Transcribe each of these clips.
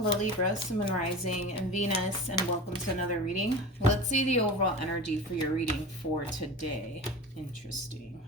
Hello Libra, Sun, Moon, Rising, and Venus, and welcome to another reading. Let's see the overall energy for your reading for today. Interesting.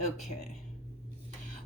Okay.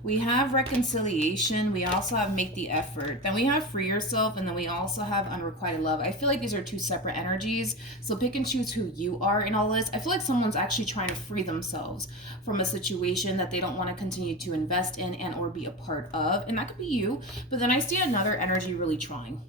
We have reconciliation. We also have make the effort. Then we have free yourself, and then we also have unrequited love. I feel like these are two separate energies, so pick and choose who you are in all this. I feel like someone's actually trying to free themselves from a situation that they don't want to continue to invest in and or be a part of, and that could be you. But then I see another energy really trying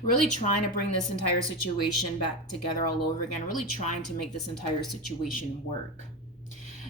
to bring this entire situation back together all over again, really trying to make this entire situation work.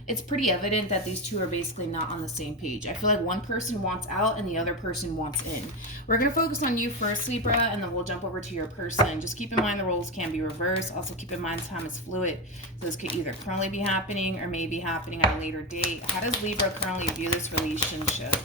It's pretty evident that these two are basically not on the same page. I feel like one person wants out and the other person wants in. We're going to focus on you first, Libra, and then we'll jump over to your person. Just keep in mind the roles can be reversed. Also keep in mind time is fluid. So this could either currently be happening or may be happening at a later date. How does Libra currently view this relationship?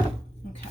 Okay.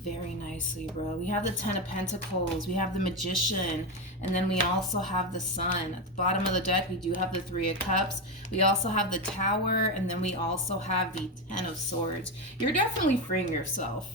Very nice, Libra. We have the Ten of Pentacles. We have the Magician. And then we also have the Sun. At the bottom of the deck, we do have the Three of Cups. We also have the Tower. And then we also have the Ten of Swords. You're definitely freeing yourself.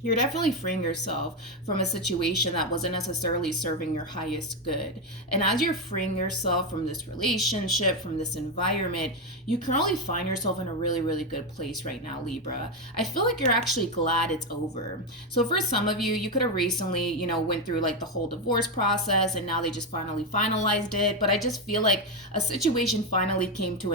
You're definitely freeing yourself from a situation that wasn't necessarily serving your highest good. And as you're freeing yourself from this relationship, from this environment, you currently find yourself in a really, really good place right now, Libra. I feel like you're actually glad it's over. So for some of you, you could have recently, went through like the whole divorce process and now they just finally finalized it. But I just feel like a situation finally came to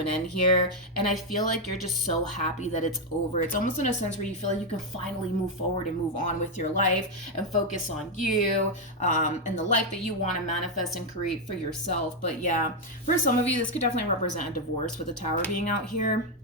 an end here. And I feel like you're just so happy that it's over. It's almost in a sense where you feel like you can finally move forward and move on with your life and focus on you and the life that you want to manifest and create for yourself. But yeah, for some of you, this could definitely represent a divorce with the Tower being out here.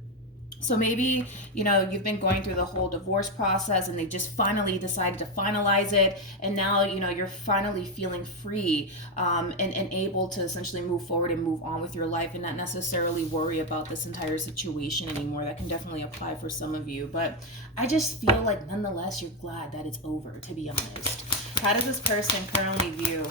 So maybe, you've been going through the whole divorce process and they just finally decided to finalize it. And now, you're finally feeling free and able to essentially move forward and move on with your life and not necessarily worry about this entire situation anymore. That can definitely apply for some of you. But I just feel like nonetheless, you're glad that it's over, to be honest. How does this person currently view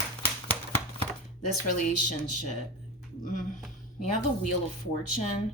this relationship? We have the Wheel of Fortune.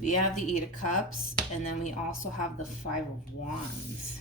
We have the Eight of Cups, and then we also have the Five of Wands.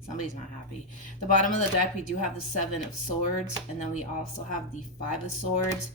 Somebody's not happy. The bottom of the deck, we do have the Seven of Swords, and then we also have the Five of Swords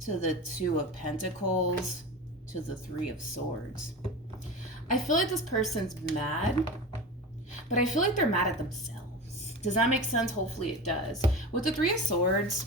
to the Two of Pentacles to the Three of Swords. I feel like this person's mad, but I feel like they're mad at themselves. Does that make sense? Hopefully it does. With the Three of Swords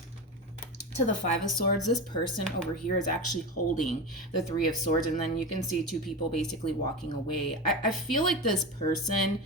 to the Five of Swords, this person over here is actually holding the Three of Swords, and then you can see two people basically walking away. I feel like this person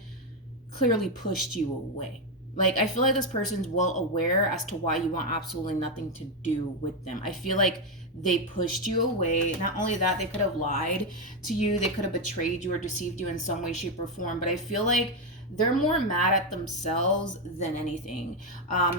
clearly pushed you away. Like, I feel like this person's well aware as to why you want absolutely nothing to do with them. I feel like they pushed you away. Not only that, they could have lied to you, they could have betrayed you or deceived you in some way, shape, or form, but I feel like they're more mad at themselves than anything.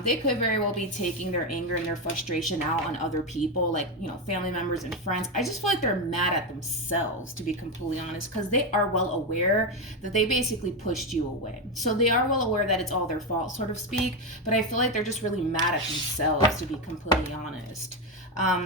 They could very well be taking their anger and their frustration out on other people, like, family members and friends. I just feel like they're mad at themselves, to be completely honest, because they are well aware that they basically pushed you away. So they are well aware that it's all their fault, so to speak, but I feel like they're just really mad at themselves, to be completely honest.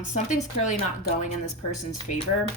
Something's clearly not going in this person's favor,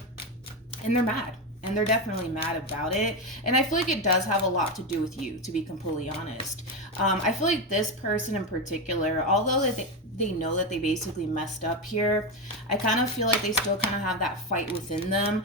and they're mad. And they're definitely mad about it. And I feel like it does have a lot to do with you, to be completely honest. I feel like this person in particular, although they know that they basically messed up here, I kind of feel like they still kind of have that fight within them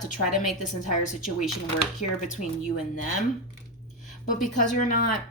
to try to make this entire situation work here between you and them. But because you're not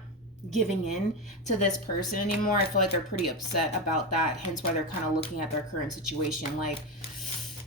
giving in to this person anymore, I feel like they're pretty upset about that. Hence why they're kind of looking at their current situation like,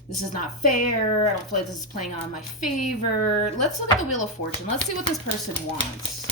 this is not fair. I don't feel like this is playing on my favor. Let's look at the Wheel of Fortune. Let's see what this person wants.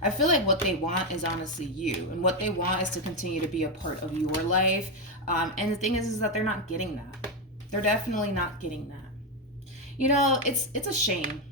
I feel like what they want is honestly you. And what they want is to continue to be a part of your life. And the thing is that they're not getting that. They're definitely not getting that. It's a shame.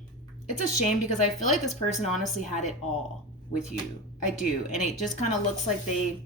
It's a shame because I feel like this person honestly had it all with you. I do. And it just kind of looks like they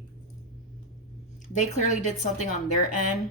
clearly did something on their end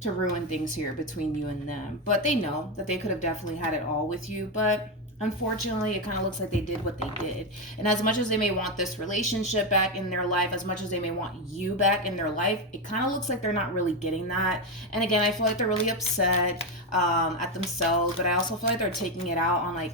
to ruin things here between you and them. But they know that they could have definitely had it all with you. But Unfortunately, it kind of looks like they did what they did. And as much as they may want this relationship back in their life, as much as they may want you back in their life, it kind of looks like they're not really getting that. And again, I feel like they're really upset at themselves, but I also feel like they're taking it out on like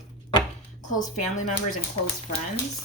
close family members and close friends.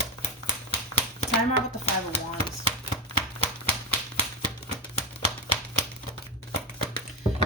Tell me more about the Five of Wands.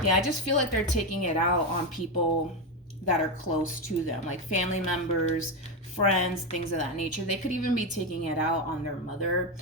Yeah, I just feel like they're taking it out on people that are close to them, like family members, friends, things of that nature. They could even be taking it out on their mother.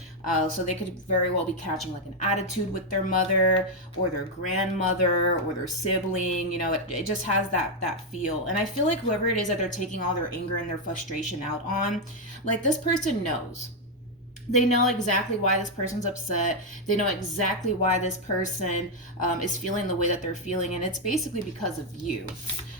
So they could very well be catching like an attitude with their mother or their grandmother or their sibling. You know, it just has that feel. And I feel like whoever it is that they're taking all their anger and their frustration out on, like this person knows. They know exactly why this person's upset. They know exactly why this person is feeling the way that they're feeling. And it's basically because of you.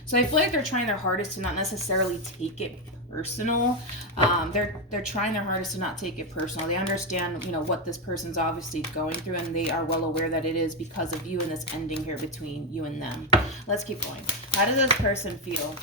So I feel like they're trying their hardest to not necessarily take it personal. They're trying their hardest to not take it personal. They understand, you know, what this person's obviously going through, and they are well aware that it is because of you and this ending here between you and them. Let's keep going. How does this person feel?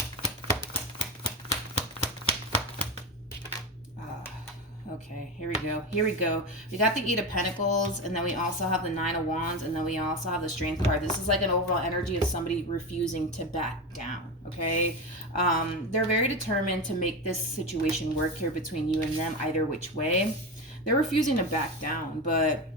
Okay, here we go. Here we go. We got the Eight of Pentacles, and then we also have the Nine of Wands, and then we also have the Strength card. This is like an overall energy of somebody refusing to back down, okay? They're very determined to make this situation work here between you and them, either which way. They're refusing to back down, but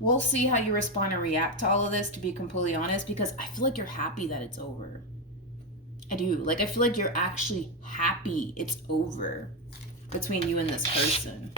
we'll see how you respond and react to all of this, to be completely honest, because I feel like you're happy that it's over. I do. Like, I feel like you're actually happy it's over between you and this person.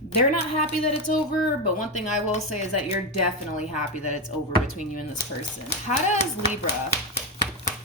They're not happy that it's over, but one thing I will say is that you're definitely happy that it's over between you and this person. How does Libra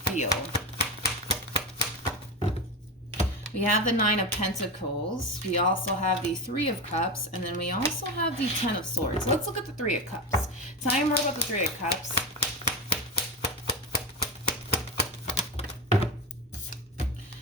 feel? We have the Nine of Pentacles. We also have the Three of Cups, and then we also have the Ten of Swords. Let's look at the Three of Cups. Tell me more about the Three of Cups.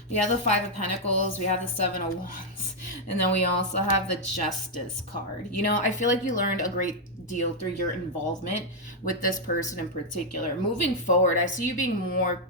We have the Five of Pentacles, we have the Seven of Wands, and then we also have the Justice card. You know, I feel like you learned a great deal through your involvement with this person in particular. Moving forward, I see you being more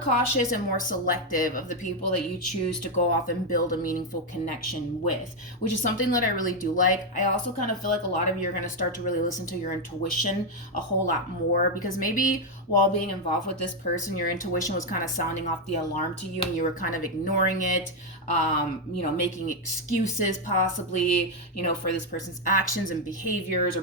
cautious and more selective of the people that you choose to go off and build a meaningful connection with, which is something that I really do like. I also kind of feel like a lot of you are going to start to really listen to your intuition a whole lot more, because maybe while being involved with this person, your intuition was kind of sounding off the alarm to you and you were kind of ignoring it, you know, making excuses possibly, you know, for this person's actions and behaviors, or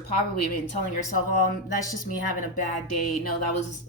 probably even telling yourself, oh, that's just me having a bad day. No,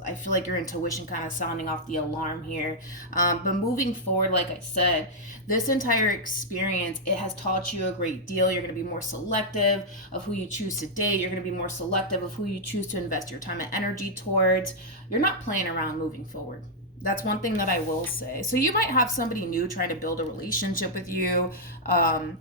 I feel like your intuition kind of sounding off the alarm here. But moving forward, like I said, this entire experience, it has taught you a great deal. You're going to be more selective of who you choose to date. You're going to be more selective of who you choose to invest your time and energy towards. You're not playing around moving forward. That's one thing that I will say. So you might have somebody new trying to build a relationship with you, and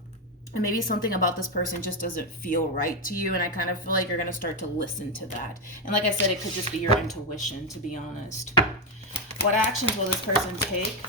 maybe something about this person just doesn't feel right to you, and I kind of feel like you're going to start to listen to that. And like I said, it could just be your intuition, to be honest. What actions will this person take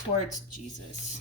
towards Jesus?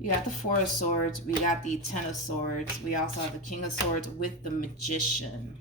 We got the Four of Swords. We got the Ten of Swords. We also have the King of Swords with the Magician.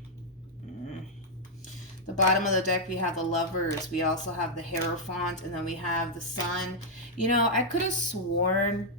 The bottom of the deck, we have the Lovers. We also have the Hierophant, and then we have the Sun. You know, I could have sworn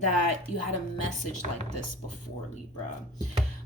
that you had a message like this before, Libra.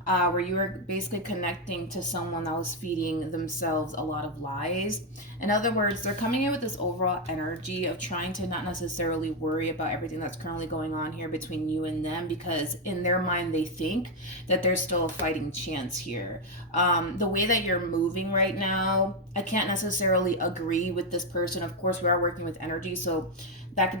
Where you were basically connecting to someone that was feeding themselves a lot of lies. In other words, they're coming in with this overall energy of trying to not necessarily worry about everything that's currently going on here between you and them, because in their mind they think that there's still a fighting chance here. The way that you're moving right now, I can't necessarily agree with this person. Of course, we are working with energy, so that could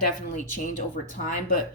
definitely change over time, but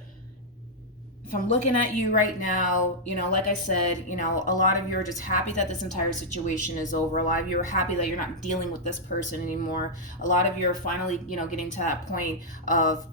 if I'm looking at you right now, you know, like I said, you know, a lot of you are just happy that this entire situation is over. A lot of you are happy that you're not dealing with this person anymore. A lot of you are finally, you know, getting to that point of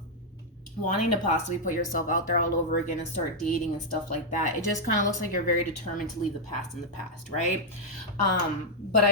wanting to possibly put yourself out there all over again and start dating and stuff like that. It just kind of looks like you're very determined to leave the past in the past, right? But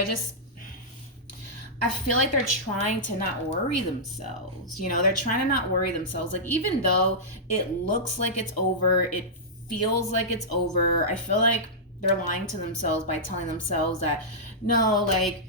I feel like they're trying to not worry themselves. You know, they're trying to not worry themselves. Like, even though it looks like it's over, it feels like it's over, I feel like They're lying to themselves by telling themselves that, no, like,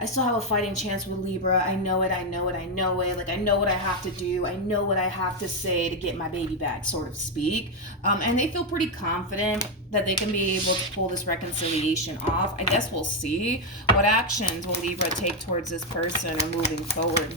I still have a fighting chance with Libra. I know it, I know it, I know it. Like, I know what I have to do. I know what I have to say to get my baby back, so to speak. And they feel pretty confident that they can be able to pull this reconciliation off. I guess we'll see. What actions will Libra take towards this person or moving forward?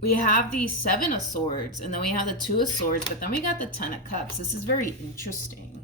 We have the Seven of Swords, and then we have the Two of Swords, but then we got the Ten of Cups. This is very interesting,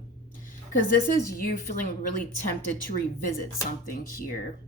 because this is you feeling really tempted to revisit something here.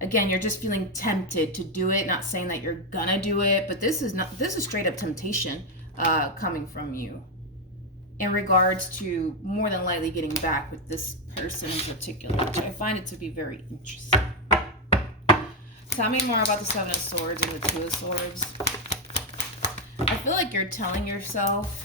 Again, you're just feeling tempted to do it, not saying that you're gonna do it, but this is straight up temptation coming from you in regards to more than likely getting back with this person in particular, which I find it to be very interesting. Tell me more about the Seven of Swords and the Two of Swords. I feel like you're telling yourself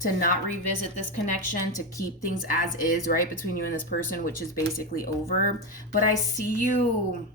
to not revisit this connection, to keep things as is, right, between you and this person, which is basically over. But I see you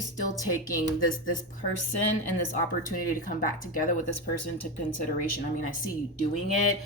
still taking this person and this opportunity to come back together with this person into consideration. I mean, I see you doing it.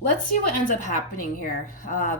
Let's see what ends up happening here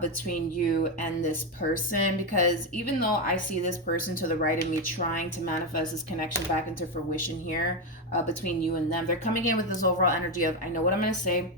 between you and this person, because even though I see this person to the right of me trying to manifest this connection back into fruition here between you and them, they're coming in with this overall energy of, I know what I'm going to say,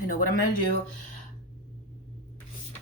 I know what I'm going to do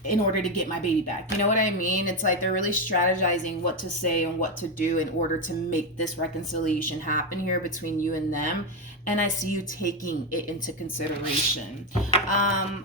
in order to get my baby back. You know what I mean? It's like they're really strategizing what to say and what to do in order to make this reconciliation happen here between you and them. And I see you taking it into consideration.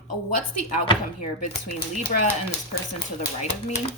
What's the outcome here between Libra and this person to the right of me?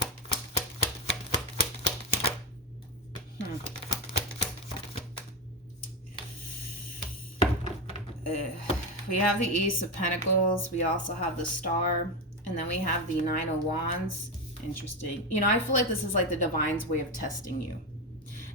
We have the Ace of Pentacles. We also have the Star. And then we have the Nine of Wands. Interesting. You know, I feel like this is like the divine's way of testing you.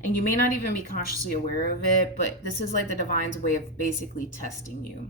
And you may not even be consciously aware of it, but this is like the divine's way of basically testing you.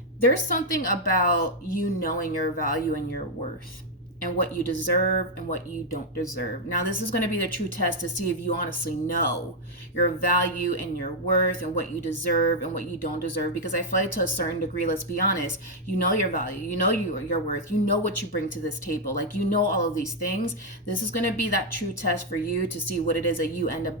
There's something about you knowing your value and your worth, and what you deserve and what you don't deserve. Now, this is going to be the true test to see if you honestly know your value and your worth and what you deserve and what you don't deserve. Because I feel like to a certain degree, let's be honest, you know your value, you know your worth, you know what you bring to this table. Like, you know all of these things. This is going to be that true test for you to see what it is that you end up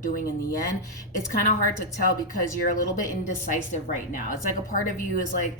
doing in the end. It's kind of hard to tell because you're a little bit indecisive right now. It's like a part of you is like,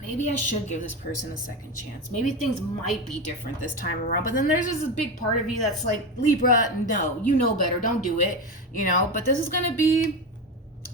maybe I should give this person a second chance. Maybe things might be different this time around. But then there's this big part of you that's like, Libra, no, you know better. Don't do it. You know, but this is going to be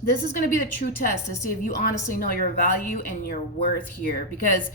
the true test to see if you honestly know your value and your worth here. Because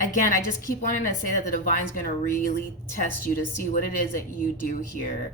again, I just keep wanting to say that the divine's going to really test you to see what it is that you do here.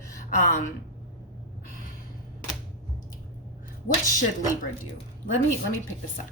What should Libra do? Let me pick this up.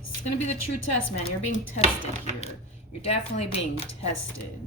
It's going to be the true test, man. You're being tested here. You're definitely being tested.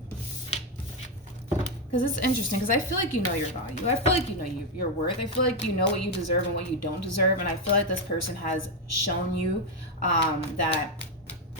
Because it's interesting, because I feel like you know your value. I feel like you know your worth. I feel like you know what you deserve and what you don't deserve. And I feel like this person has shown you that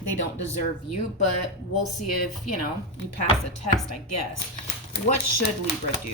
they don't deserve you. But we'll see if, you know, you pass the test, I guess. What should Libra do?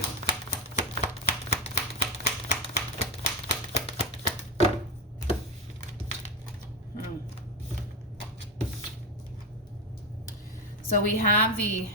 So we have the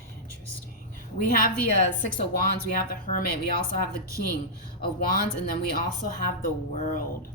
Six of Wands, we have the Hermit, we also have the King of Wands, and then we also have the World.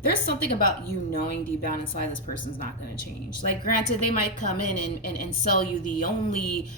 There's something about you knowing deep down inside this person's not going to change. Like, granted, they might come in and sell you the only,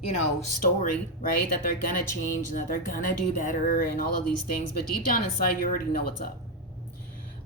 you know, story, right? That they're going to change and that they're going to do better and all of these things. But deep down inside, you already know what's up.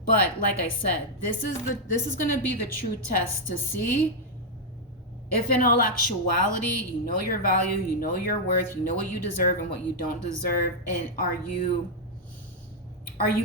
But like I said, this is going to be the true test to see if in all actuality, you know your value, you know your worth, you know what you deserve and what you don't deserve, and are you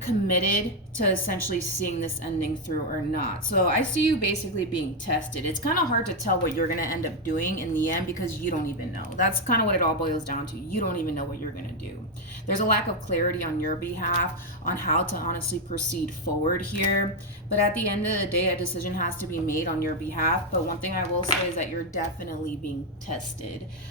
committed to essentially seeing this ending through or not? So I see you basically being tested. It's kind of hard to tell what you're going to end up doing in the end because you don't even know. That's kind of what it all boils down to. You don't even know what you're going to do. There's a lack of clarity on your behalf on how to honestly proceed forward here. But at the end of the day, a decision has to be made on your behalf. But one thing I will say is that you're definitely being tested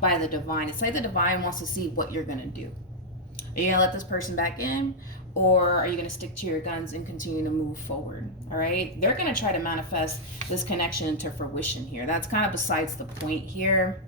by the divine. It's like the divine wants to see what you're going to do. Are you going to let this person back in? Or are you going to stick to your guns and continue to move forward? All right. They're going to try to manifest this connection into fruition here. That's kind of besides the point here.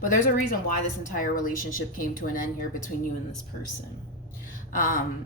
But there's a reason why this entire relationship came to an end here between you and this person.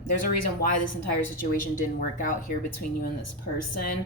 There's a reason why this entire situation didn't work out here between you and this person.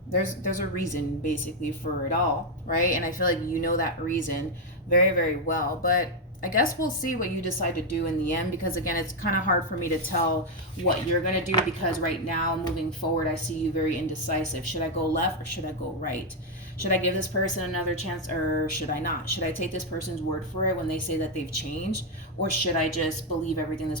There's a reason basically for it all, right? And I feel like you know that reason very, very well. But I guess we'll see what you decide to do in the end, because again, it's kind of hard for me to tell what you're going to do, because right now, moving forward, I see you very indecisive. Should I go left or should I go right? Should I give this person another chance or should I not? Should I take this person's word for it when they say that they've changed? Or should I just believe everything this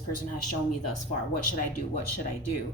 person has shown me thus far? What should I do? What should I do?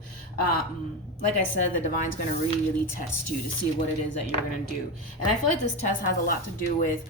Like I said, the divine's going to really test you to see what it is that you're going to do. And I feel like this test has a lot to do with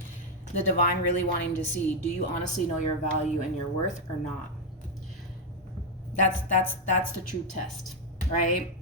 the divine really wanting to see, do you honestly know your value and your worth or not? That's the true test, right?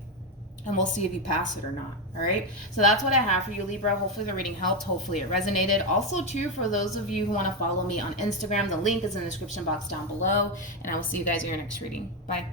And we'll see if you pass it or not. All right. So that's what I have for you, Libra. Hopefully the reading helped. Hopefully it resonated. Also, too, for those of you who want to follow me on Instagram, the link is in the description box down below. And I will see you guys in your next reading. Bye.